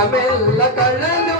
ముఖమెల్ల కళ్ళను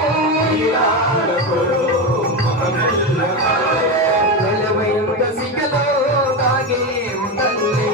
వెలువైన సిగలో దాగేవు తల్లి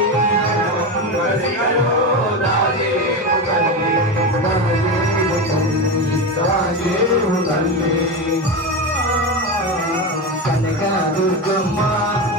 కనక దుర్గమ్మ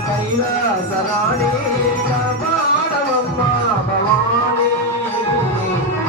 కైలాసరాణి కాపాడవమ్మ భవాని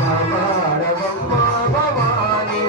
కాపాడవమ్మ భవాని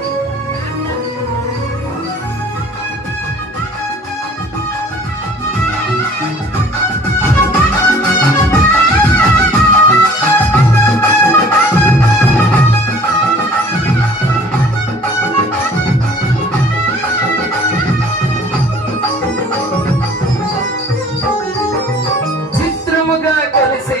చిత్రముగా కలిసే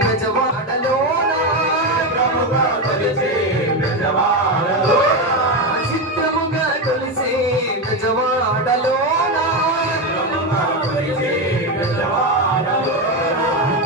బెజవాడలోన చిత్రముగా కలిసే బెజవాడలోన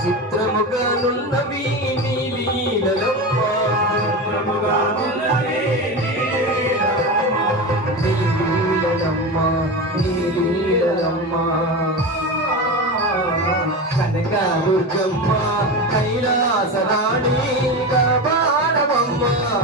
చిత్రముగా నున్నవి నీలీలమ్మ నీలీలమ్మ కనక దుర్గమ్మ కైలాసరాణి కాపాడవమ్మ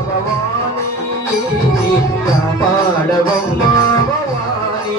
భవాని కాపాడవమ్మ భవాని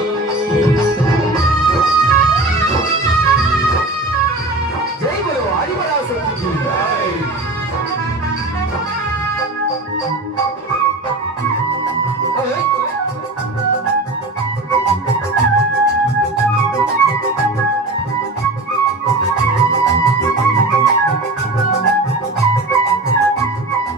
జై బలో ఆదిపరాశక్తికి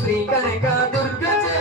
శ్రీ కనక దుర్గ జై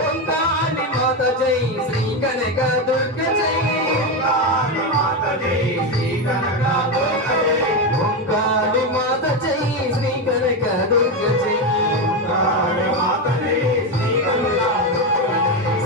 ఓంకాళి మాత జై శ్రీ కనక దుర్గ జై ఓంకాళి మాత జై శ్రీ కనక దుర్గ జై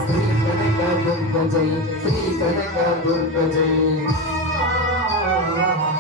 శ్రీ కనక దుర్గ జై శ్రీ కనక దుర్గ జై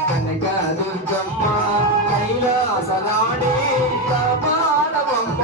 కనక దుర్గమ్మ కైలాసరాణి కాపాడవమ్మ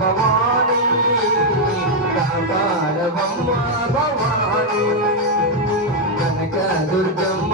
భవాని కాపాడవమ్మ భవాని కనక దుర్గమ్మ